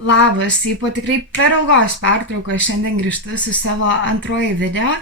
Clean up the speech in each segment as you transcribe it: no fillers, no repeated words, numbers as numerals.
Labas, po tikrai per ilgos pertraukos šiandien grįžtu su savo antroji video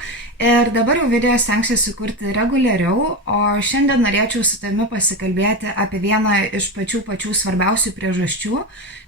ir dabar jau video stengsiuosi kurti reguliariau, o šiandien norėčiau su tavimi pasikalbėti apie vieną iš pačių svarbiausių priežasčių,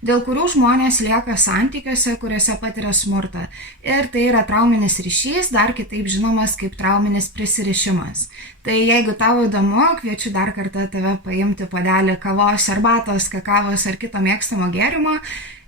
dėl kurių žmonės lieka santykiuose, kuriuose patiria smurtą. Ir tai yra trauminis ryšys, dar kitaip žinomas kaip trauminis prisirišimas. Tai jeigu tau įdomu, kviečiu dar kartą tave paimti puodelį kavos, arbatos, kakavos ar kito mėgstamo gėrimo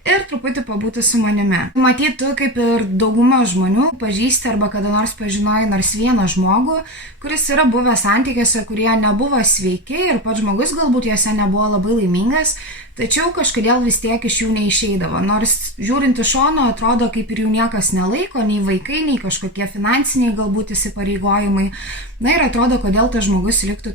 ir truputį pabūti su manimi. Matyt, tu, kaip ir dauguma žmonių, pažįsti arba kada nors pažinojai nors vieną žmogų, kuris yra buvęs santykiuose, kurie nebuvo sveiki ir pats žmogus galbūt juose nebuvo labai laimingas, tačiau kažkodėl vis tiek iš jų neišeidavo. Nors žiūrint iš šono atrodo, kaip ir jų niekas nelaiko, nei vaikai, nei kažkokie finansiniai galbūt įsipareigojimai. Na ir atrodo, kodėl tas žmogus liktų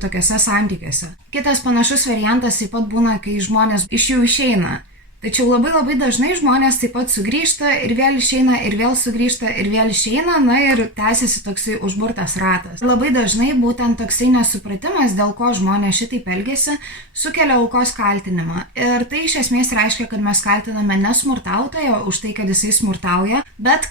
tokiuose santykiuose. Kitas panašus variantas taip pat būna, kai žmonės iš jų išeina. Tačiau labai dažnai žmonės taip pat sugrįžta ir vėl išeina, ir vėl sugrįžta, ir vėl išeina, na ir tęsiasi toksai užburtas ratas. Labai dažnai būtent toksai nesupratimas, dėl ko žmonės šitaip elgiasi, sukelia aukos kaltinimą. Ir tai iš esmės reiškia, kad mes kaltiname ne smurtautoją už tai, kad jisai smurtauja, bet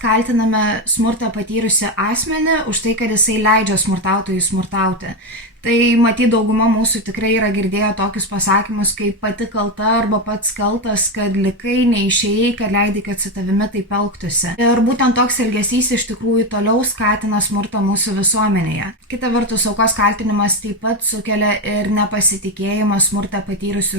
kaltiname smurtą patyrusią asmenį už tai, kad jisai leidžia smurtautojui smurtauti. Tai matyt, dauguma mūsų tikrai yra girdėję tokius pasakymus, kaip pati kalta arba pats kaltas, kad likai, neišėjai, kad leidai, kad su tavimi taip elgtųsi. Ir būtent toks elgesys iš tikrųjų toliau skatina smurtą mūsų visuomenėje. Kita vertus, aukos kaltinimas taip pat sukelia ir nepasitikėjimą smurtą patyrusiu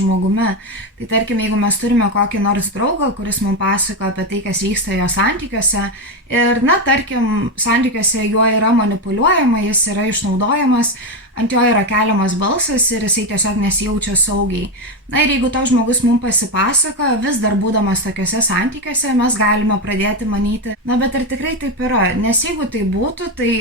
žmogumi. Tai tarkim, jeigu mes turime kokį nors draugą, kuris mums pasako apie tai, kas vyksta jo santykiuose, ir, tarkim, santykiuose juo yra manipuliuojama, jis yra išnaudojamas, ant jo yra keliamas balsas ir jisai tiesiog nesijaučia saugiai. Na ir jeigu toks žmogus mums pasipasako, vis dar būdamas tokiuose santykiuose, mes galime pradėti manyti, bet ar tikrai taip yra, nes jeigu tai būtų, tai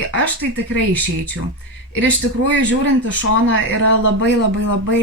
aš tai tikrai išeičiau. Ir iš tikrųjų, žiūrint iš šono, yra labai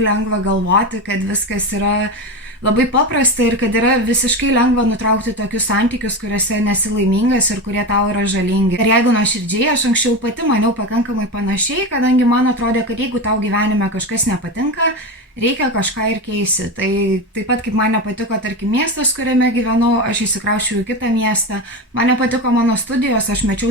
lengva galvoti, kad viskas yra labai paprasta ir kad yra visiškai lengva nutraukti tokius santykius, kuriuose nesi laimingas ir kurie tau yra žalingi. Ir jeigu nuoširdžiai, aš anksčiau pati maniau pakankamai panašiai, kadangi man atrodė, kad jeigu tau gyvenime kažkas nepatinka, reikia kažką ir keisti. Tai taip pat kaip man nepatiko, tarkim, miestas, kuriame gyvenau, aš įsikrausčiau į kitą miestą, man nepatiko mano studijos, aš mečiau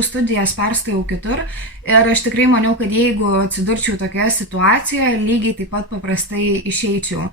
studijas, perstojau kitur ir aš tikrai maniau, kad jeigu atsidurčiau tokioje situacijoje, lygiai taip pat paprastai išeičiau.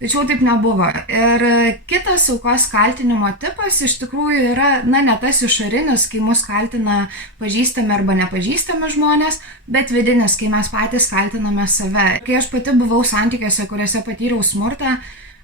Tačiau taip nebuvo. Ir kitas aukos kaltinimo tipas iš tikrųjų yra, ne tas išorinis, kai mus kaltina pažįstami arba nepažįstami žmonės, bet vidinis, kai mes patys kaltiname save. Kai aš pati buvau santykiuose, kuriuose patyriau smurtą,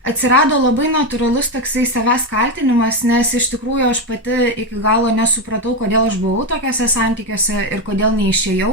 atsirado labai natūralus toksai savęs kaltinimas, nes iš tikrųjų aš pati iki galo nesupratau, kodėl aš buvau tokiuose santykiuose ir kodėl neišėjau.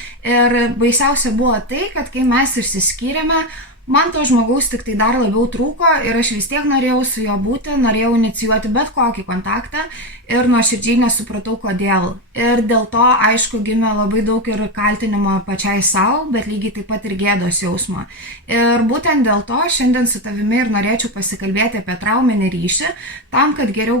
Ir baisiausia buvo tai, kad kai mes išsiskyrėme, man to žmogaus tik tai dar labiau trūko ir aš vis tiek norėjau su juo būti, norėjau inicijuoti bet kokį kontaktą ir nuoširdžiai nesupratau kodėl. Ir dėl to, aišku, gimė labai daug ir kaltinimo pačiai savo, bet lygiai taip pat ir gėdos jausmo. Ir būtent dėl to šiandien su tavimi ir norėčiau pasikalbėti apie trauminį ryšį, tam, kad geriau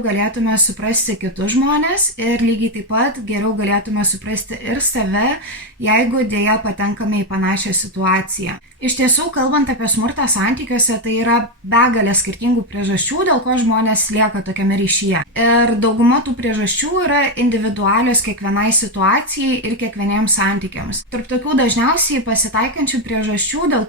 galėtume suprasti kitus žmonės ir lygiai taip pat geriau galėtume suprasti ir save, jeigu dėja patenkame į panašią situaciją. Iš tiesų, kalbant apie smurtą santykiuose, tai yra begalė skirtingų priežasčių, dėl ko žmonės lieka tokiame ryšyje. Ir dauguma tų priežasčių yra individualios kiekvienai situacijai ir kiekvieniems santykiams. Tarp tokių dažniausiai pasitaikančių priežasčių, dėl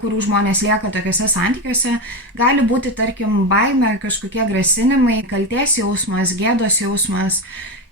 kurių žmonės lieka tokiuose santykiuose, gali būti, tarkim, baimė, kažkokie grasinimai, kaltės jausmas, gėdos jausmas,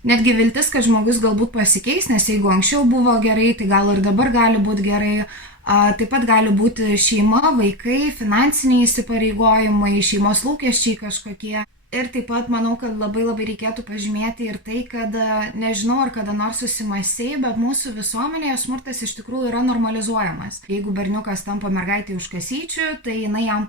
netgi viltis, kad žmogus galbūt pasikeis, nes jeigu anksčiau buvo gerai, tai gal ir dabar gali būti gerai. Taip pat gali būti šeima, vaikai, finansiniai įsipareigojimai, šeimos lūkesčiai kažkokie. Ir taip pat manau, kad labai reikėtų pažymėti ir tai, kad nežinau, ar kada nors susimąstei, bet mūsų visuomenėje smurtas iš tikrųjų yra normalizuojamas. Jeigu berniukas tampa mergaitė už kasyčių, tai jinai jam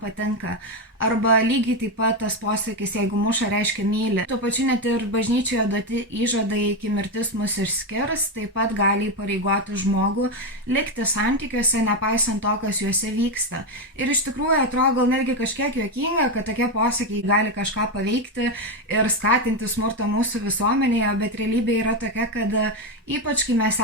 patinka. Arba lygiai taip pat tas posakis, jeigu muša, reiškia myli. Tuo pačiu net ir bažnyčioje duoti įžadai iki mirtis mus išskirs, taip pat gali įpareigoti žmogų likti santykiuose, nepaisant to, kas juose vyksta. Ir iš tikrųjų atrodo gal netgi kažkiek juokinga, kad tokie posakiai gali kažką paveikti ir skatinti smurtą mūsų visuomenėje, bet realybė yra tokia, kad ypač kai mes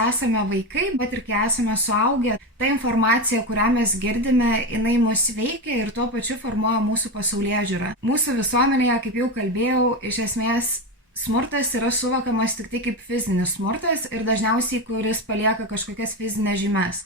esame vaikai, bet ir kai esame suaugę, ta informacija, kurią mes girdime, jinai mus veikia ir tuo pačiu formuoja mūsų mūsų pasaulyježiūra. Mūsų visuomenėje, kaip jau kalbėjau, iš esmės smurtas yra suvokiamas tik tai kaip fizinis smurtas ir dažniausiai, kuris palieka kažkokias fizinės žymes.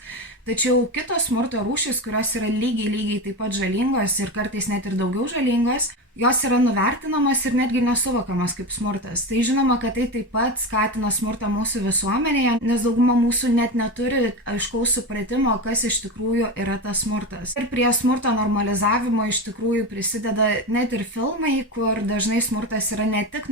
Tačiau kitos smurto rūšis, kurios yra lygiai taip pat žalingos ir kartais net ir daugiau žalingos, jos yra nuvertinamos ir netgi nesuvokiamas kaip smurtas. Tai žinoma, kad tai taip pat skatina smurtą mūsų visuomenėje, nes dauguma mūsų net neturi aiškaus supratimo, kas iš tikrųjų yra tas smurtas. Ir prie smurto normalizavimo iš tikrųjų prisideda net ir filmai, kur dažnai smurtas yra ne tik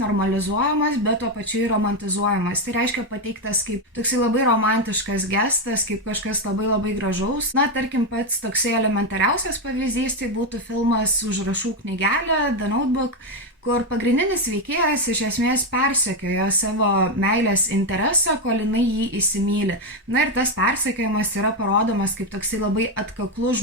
normalizuojamas, bet tuo pačiu ir romantizuojamas. Tai reiškia pateiktas kaip toksai labai romantiškas gestas, kaip kažkas labai gražaus. Na, tarkim, pats toksai elementariausias pavyzdys tai būtų filmas Užrašų knygelė, The Notebook, kur pagrindinis veikėjas iš esmės persekioja savo meilės interesą, kol jinai jį įsimyli. Na ir tas persekiojimas yra parodomas kaip toksai labai atkaklus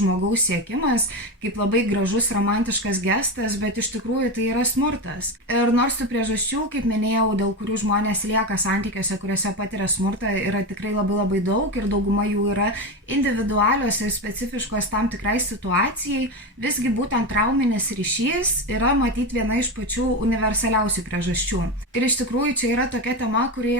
žmogaus siekimas, kaip labai gražus romantiškas gestas, bet iš tikrųjų tai yra smurtas. Ir nors tų priežasčių, kaip minėjau, dėl kurių žmonės lieka santykiuose, kuriuose patiria smurtą, yra tikrai labai daug ir dauguma jų yra individualios ir specifiškos tam tikrai situacijai, visgi būtent trauminis ryšys yra matyti viena iš pačių universaliausių priežasčių. Ir iš tikrųjų čia yra tokia tema, kuri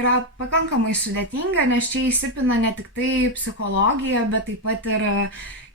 yra pakankamai sudėtinga, nes čia įsipina ne tik tai psichologija, bet taip pat ir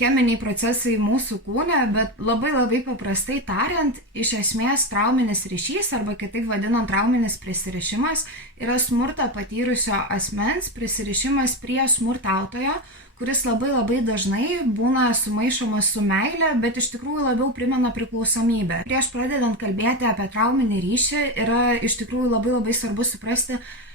cheminiai procesai mūsų kūne, bet labai paprastai tariant, iš esmės trauminis ryšys arba kitaip vadinant trauminis prisirišimas yra smurtą patyrusio asmens prisirišimas prie smurtautojo, kuris labai dažnai būna sumaišomas su meile, bet iš tikrųjų labiau primena priklausomybę. Prieš pradedant kalbėti apie trauminį ryšį yra iš tikrųjų labai svarbu suprasti,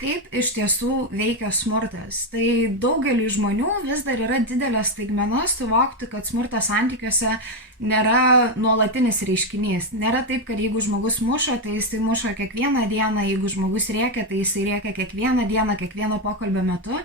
kaip iš tiesų veikia smurtas. Tai daugeliui žmonių vis dar yra didelė staigmena suvokti, kad smurtas santykiuose nėra nuolatinis reiškinys. Nėra taip, kad jeigu žmogus muša, tai jis tai muša kiekvieną dieną, jeigu žmogus rėkia, tai jis rėkia kiekvieną dieną, kiekvieno pokalbio metu.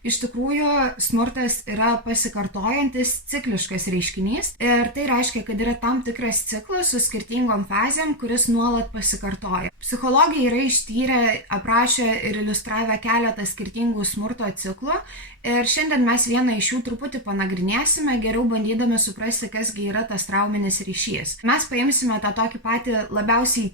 Iš tikrųjų, smurtas yra pasikartojantis cikliškas reiškinys ir tai reiškia, kad yra tam tikras ciklas su skirtingom fazėm, kuris nuolat pasikartoja. Psichologai yra ištyrę, aprašę ir iliustravę keletą skirtingų smurto ciklų ir šiandien mes vieną iš jų truputį panagrinėsime, geriau bandydami suprasti, kasgi yra tas trauminis ryšys. Mes paimsime tą tokį patį labiausiai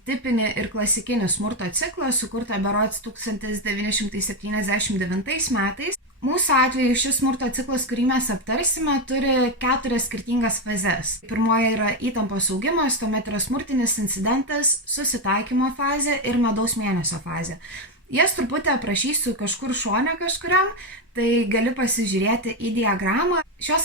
tipinį ir klasikinį smurto ciklą, sukurtą berods 1979 metais. Mūsų atveju šis smurto ciklas, kurį mes aptarsime, turi 4 skirtingas fazes. Pirmoji yra įtampos augimas, tuomet yra smurtinis incidentas, susitaikymo fazė ir medaus mėnesio fazė. Jas truputį aprašysiu kažkur šone kažkuriam, tai gali pasižiūrėti į diagramą. Šios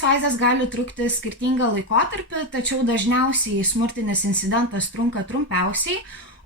fazės gali trukti skirtingą laikotarpį, tačiau dažniausiai smurtinis incidentas trunka trumpiausiai,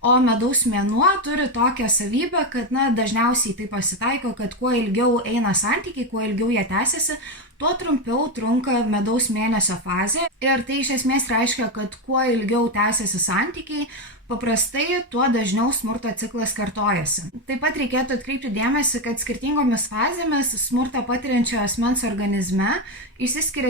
o medaus mėnuo turi tokią savybę, kad dažniausiai tai pasitaiko, kad kuo ilgiau eina santykiai, kuo ilgiau jie tęsiasi, tuo trumpiau trunka medaus mėnesio fazė. Ir tai iš esmės reiškia, kad kuo ilgiau tęsiasi santykiai, paprastai tuo dažniau smurto ciklas kartojasi. Taip pat reikėtų atkreipti dėmesį, kad skirtingomis fazėmis smurtą patiriančio asmens organizme išsiskiria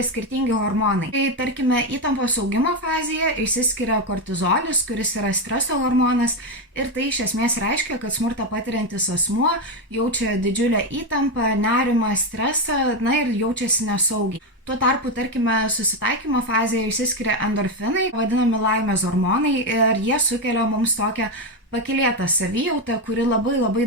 skirtingi hormonai. Tai tarkime, įtampos augimo fazėje išsiskiria kortizolis, kuris yra streso hormonas ir tai iš esmės reiškia, kad smurtą patiriantis asmuo jaučia didžiulę įtampą, nerimą, stresą, ir jaučiasi nesaugiai. Tuo tarpu, tarkime, susitaikymo fazėje išsiskiria endorfinai, vadinami laimės hormonai, ir jie sukelia mums tokią pakylėtą savijautą, kuri labai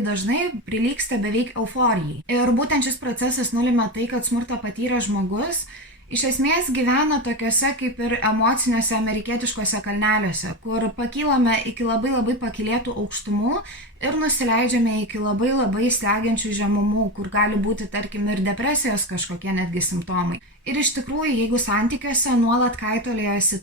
dažnai prilygsta beveik euforijai. Ir būtent šis procesas nulėmė tai, kad smurtą patyręs žmogus iš esmės gyvena tokiuose kaip ir emociniuose amerikietiškuose kalneliuose, kur pakylame iki labai pakylėtų aukštumų ir nusileidžiame iki labai slegiančių žemumų, kur gali būti, tarkim, ir depresijos kažkokie netgi simptomai. Ir iš tikrųjų, jeigu santykiuose nuolat kaitoliojasi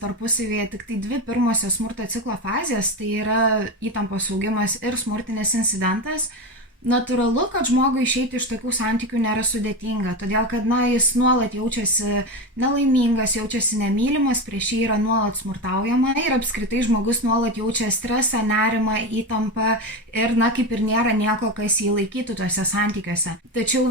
tarpusavyje tik tai 2 pirmosios smurto ciklo fazės, tai yra įtampos augimas ir smurtinis incidentas, natūralu, kad žmogui išeiti iš tokių santykių nėra sudėtinga, todėl kad jis nuolat jaučiasi nelaimingas, jaučiasi nemylimas, prieš jį yra nuolat smurtaujama ir apskritai žmogus nuolat jaučia stresą, nerimą, įtampą ir kaip ir nėra nieko, kas jį laikytų tuose santykiuose. Tačiau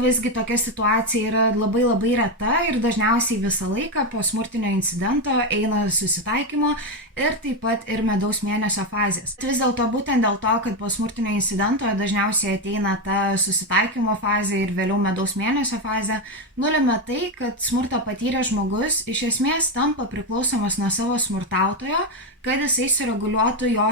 visgi tokia situacija yra labai reta ir dažniausiai visą laiką po smurtinio incidento eina susitaikymo ir taip pat ir medaus mėnesio fazės. Vis dėlto būtent dėl to, kad po smurtinio incidento dažniausiai ateina ta susitaikymo fazė ir vėliau medaus mėnesio fazė, nulėmė tai, kad smurtą patyręs žmogus iš esmės tampa priklausomas nuo savo smurtautojo, kad jisai sureguliuotų jo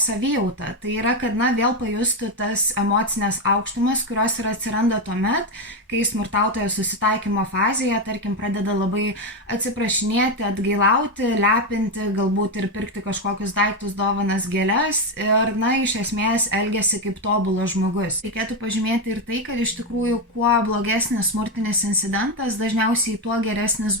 savijautą. Tai yra, kad vėl pajustų tas emocinės aukštumas, kurios ir atsiranda tuomet, kai smurtautojas susitaikymo fazėje, tarkim, pradeda labai atsiprašinėti, atgailauti, lepinti, galbūt ir pirkti kažkokius daiktus, dovanas, gėles ir, iš esmės elgiasi kaip tobulas žmogus. Reikėtų pažymėti ir tai, kad iš tikrųjų, kuo blogesnis smurtinis incidentas, dažniausiai tuo geresnis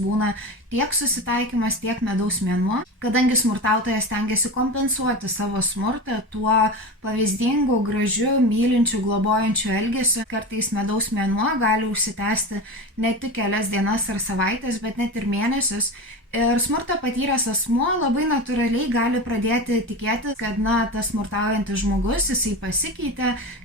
būna tiek susitaikymas, tiek medaus mėnuo. Kadangi smurtautojas stengiasi kompensuoti savo smurtą tuo pavyzdingu, gražiu, mylinčiu, globojančiu elgesiu, kartais medaus mėnuo gali užsitęsti ne tik kelias dienas ar savaitės, bet net ir mėnesius. Ir smurtą patyręs asmuo labai natūraliai gali pradėti tikėti, kad tas smurtaujantis žmogus, jisai pasikeitė,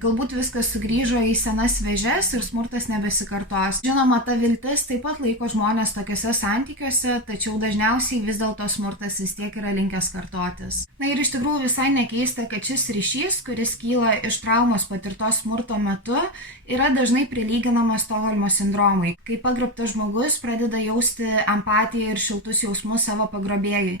galbūt viskas sugrįžo į senas vėžes ir smurtas nebesikartos. Žinoma, ta viltis taip pat laiko žmonės tokiuose santykiuose, tačiau dažniausiai vis dėlto smurtas vis tiek yra linkęs kartotis. Ir iš tikrųjų visai nekeista, kad šis ryšys, kuris kyla iš traumos patirtos smurto metu, yra dažnai prilyginamas Stokholmo sindromui, kai pagrobtas žmogus pradeda jausti empatiją ir šiltus jausmus savo pagrobėjui.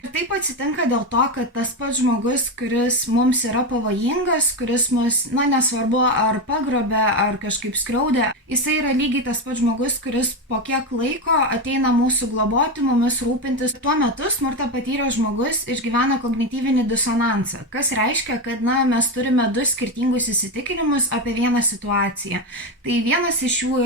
Ir taip atsitinka dėl to, kad tas pats žmogus, kuris mums yra pavojingas, kuris mus, nesvarbu ar pagrobė, ar kažkaip skriaudė, jisai yra lygiai tas pats žmogus, kuris po kiek laiko ateina mūsų globoti, mumis rūpintis. Tuo metu smurtą patyręs žmogus išgyvena kognityvinį disonansą, kas reiškia, kad mes turime du skirtingus įsitikinimus apie vieną situaciją. Tai vienas iš jų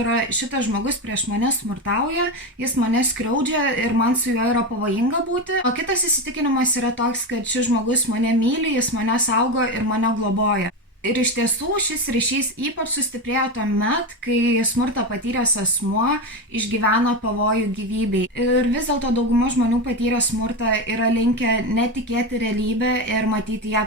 yra, šitas žmogus prieš mane smurtauja, jis mane skriaudžia ir man su juo yra pavojinga būti. O kitas įsitikinimas yra toks, kad šis žmogus mane myli, jis mane saugo ir mane globoja. Ir iš tiesų šis ryšys ypač sustiprėjo tuomet, kai smurtą patyręs asmuo išgyveno pavojų gyvybei. Ir vis dėlto dauguma žmonių patyrę smurtą yra linkę netikėti realybę ir matyti ją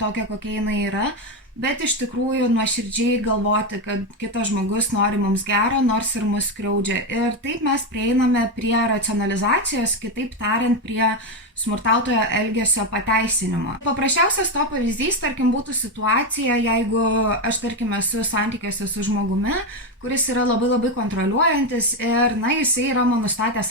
tokią, kokia jinai yra, bet iš tikrųjų nuoširdžiai galvoti, kad kitas žmogus nori mums gero, nors ir mus skriaudžia. Ir taip mes prieiname prie racionalizacijos, kitaip tariant, prie smurtautojo elgesio pateisinimo. Paprasčiausias to pavyzdys, tarkim, būtų situacija, jeigu aš, tarkim, esu santykiuose su žmogumi, kuris yra labai labai kontroliuojantis ir, jisai yra man nustatęs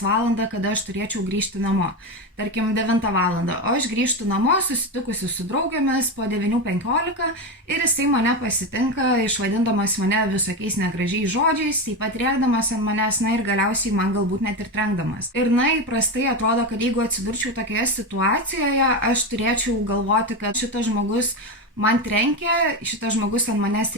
valandą, kada aš turėčiau grįžti namo. Tarkim, 9 valandą, o aš grįžtu namo, susitikusi su draugėmis po 9:15 ir jisai mane pasitinka, išvadindamas mane visokiais negražiais žodžiais, taip pat rėkdamas ant manęs, ir galiausiai man galbūt net ir trenkdamas. Ir, įprastai atrodo, kad jeigu atsidurčiau tokioje situacijoje, aš turėčiau galvoti, kad šitas žmogus man trenkia, šitas žmogus ant manęs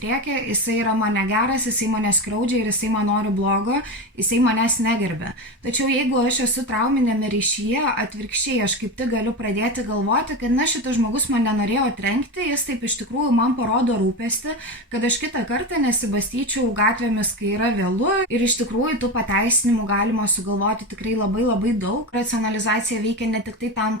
rėkia, jisai yra man negeras, jisai mane skriaudžia ir jisai man nori blogo, jisai manęs negerbia. Tačiau jeigu aš esu trauminėme ryšyje, atvirkščiai, aš kaip tik galiu pradėti galvoti, kad šitas žmogus man nenorėjo trenkti, jis taip iš tikrųjų man parodo rūpestį, kad aš kitą kartą nesibastyčiau gatvėmis, kai yra vėlu. Ir iš tikrųjų tų pateisinimų galima sugalvoti tikrai labai labai daug. Racionalizacija veikia ne tik tai tam,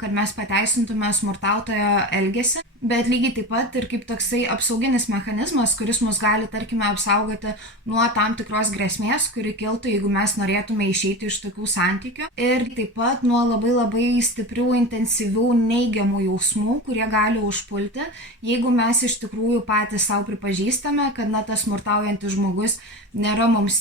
kad mes pateisintume smurtautojo elgesį, bet lygiai taip pat ir kaip toksai apsauginis mechanizmas, kuris mus gali, tarkime, apsaugoti nuo tam tikros grėsmės, kuri kiltų, jeigu mes norėtume išeiti iš tokių santykių. Ir taip pat nuo labai labai stiprių, intensyvių, neigiamų jausmų, kurie gali užpulti, jeigu mes iš tikrųjų patys savo pripažįstame, kad tas smurtaujantis žmogus nėra mums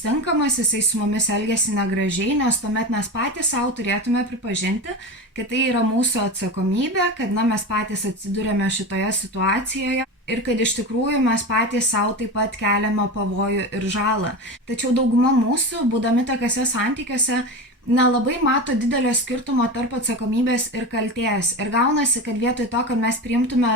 tinkamas, jisai su mumis elgiasi negražiai, nes tuomet mes patys savo turėtume pripažinti, kad tai yra mūsų atsakomybė, kad mes patys atsidūrėme šitoje situacijoje ir kad iš tikrųjų mes patys savo taip pat keliame pavojų ir žalą. Tačiau dauguma mūsų, būdami tokiuose santykiuose, nelabai mato didelio skirtumo tarp atsakomybės ir kaltės. Ir gaunasi, kad vietoj to, kad mes priimtume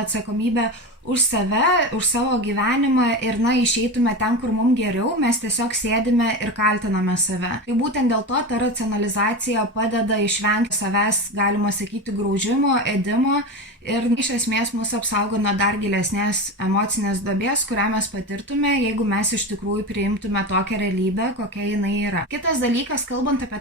atsakomybę už save, už savo gyvenimą ir išeitume ten, kur mums geriau, mes tiesiog sėdime ir kaltiname save. Tai būtent dėl to ta racionalizacija padeda išvengti savęs, galima sakyti, graužimo, ėdimo ir iš esmės mus apsaugo nuo dar gilesnės emocinės duobės, kurią mes patirtume, jeigu mes iš tikrųjų priimtume tokią realybę, kokia jinai yra. Kitas dalykas, kalbant apie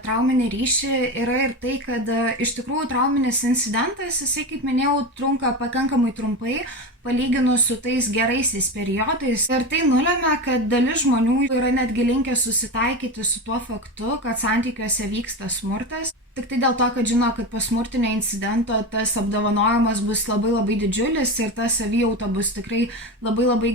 trauminį ryšį, yra ir tai, kad iš tikrųjų trauminis incidentas, jisai, kaip minėjau, trunka pakankamai trumpai, palyginus su tais geraisiais periodais. Ir tai nulėmė, kad dalis žmonių yra netgi linkę susitaikyti su tuo faktu, kad santykiuose vyksta smurtas. tik tai dėl to, kad žino, kad po smurtinio incidento tas apdovanojimas bus labai didžiulis ir ta savijauta bus tikrai labai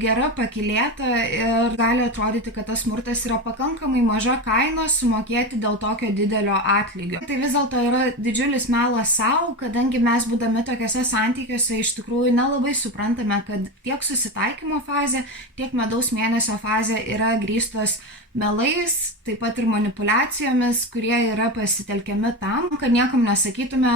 gera, pakylėta ir gali atrodyti, kad tas smurtas yra pakankamai maža kaina sumokėti dėl tokio didelio atlygio. Tai vis dėlto yra didžiulis melas savo, kadangi mes būdami tokiuose santykiuose iš tikrųjų nelabai suprantame, kad tiek susitaikymo fazė, tiek medaus mėnesio fazė yra grįstos melais, taip pat ir manipuliacijomis, kurie yra pasitelkiami tam, kad niekam nesakytume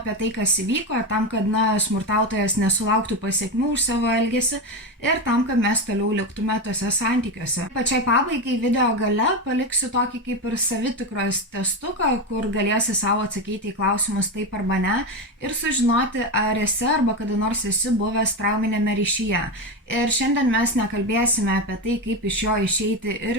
apie tai, kas įvyko, tam, kad smurtautojas nesulauktų pasiekmių už savo elgesį ir tam, kad mes toliau liktume tose santykiuose. Pačiai pabaigai video gale paliksiu tokį kaip ir savitikros testuką, kur galėsi savo atsakyti į klausimus taip arba ne ir sužinoti, ar esi arba kada nors esi buvęs trauminėme ryšyje. Ir šiandien mes nekalbėsime apie tai, kaip iš jo išeiti ir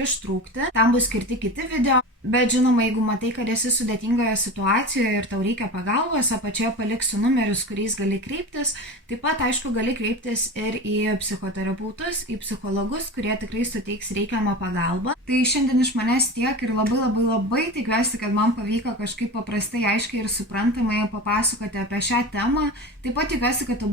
ištrūkti. Tam bus skirti kiti video. Bet žinoma, jeigu matai, kad esi sudėtingoje situacijoje ir tau reikia pagalbos, apačioje paliksiu numerius, kuriais gali kreiptis. Taip pat, aišku, gali kreiptis ir į psichoterapeutus, į psichologus, kurie tikrai suteiks reikiamą pagalbą. Tai šiandien iš manęs tiek ir labai tikiuosi, kad man pavyko kažkaip paprastai, aiškiai ir suprantamai papasakoti apie šią temą. Taip pat tikiuosi, kad tai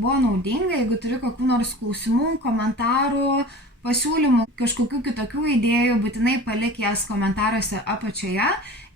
buvo naudinga. Jeigu turi kokių nors klausimų, komentarų, pasiūlymų, kažkokių kitokių idėjų, būtinai palik jas komentaruose apačioje.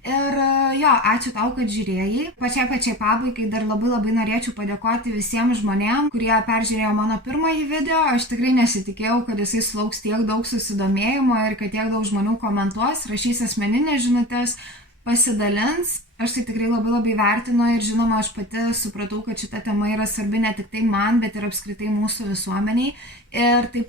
Ir jo, ačiū tau, kad žiūrėjai. Pačiai pabaigai dar labai norėčiau padėkoti visiems žmonėms, kurie peržiūrėjo mano pirmąjį video. Aš tikrai nesitikėjau, kad jisai sulauks tiek daug susidomėjimo ir kad tiek daug žmonių komentuos, rašys asmeninės žinutės, pasidalins. Aš tai tikrai labai vertinu ir žinoma, aš pati supratau, kad šita tema yra svarbi ne tik tai man, bet ir apskritai mūsų visuomeniai. Ir taip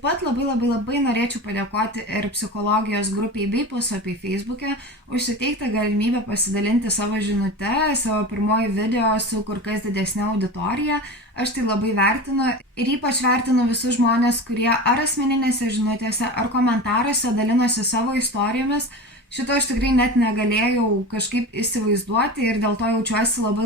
pat labai norėčiau padėkoti ir psichologijos grupiai bei puslapiai Facebook'e už suteiktą galimybę pasidalinti savo žinute, savo pirmoji video su kur kas didesnė auditorija. Aš tai labai vertinu ir ypač vertinu visus žmonės, kurie ar asmeninėse žinutėse, ar komentaruose dalinosi savo istorijomis. Šito aš tikrai net negalėjau kažkaip įsivaizduoti ir dėl to jaučiuosi labai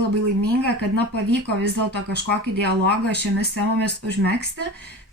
laiminga, kad pavyko vis dėlto kažkokį dialogą šiomis temomis užmegzti.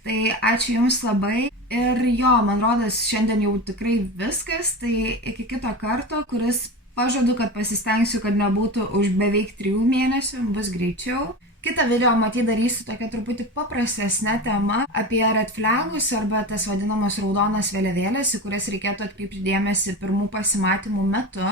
Tai ačiū Jums labai ir jo, man rodos, šiandien jau tikrai viskas, tai iki kito karto, kuris pažadu, kad pasistengsiu, kad nebūtų už beveik 3 mėnesių, bus greičiau. Kitą video matyt darysiu tokia truputį paprastesnė tema apie red flagus arba tas vadinamas raudonas vėliavėlės, į kurias reikėtų atkreipti dėmesį pirmų pasimatymų metu.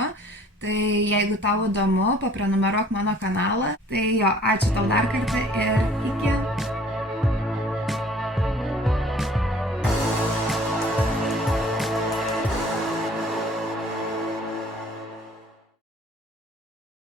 Tai jeigu tau įdomu, paprenumeruok mano kanalą. Tai jo, ačiū tau dar kartą ir iki.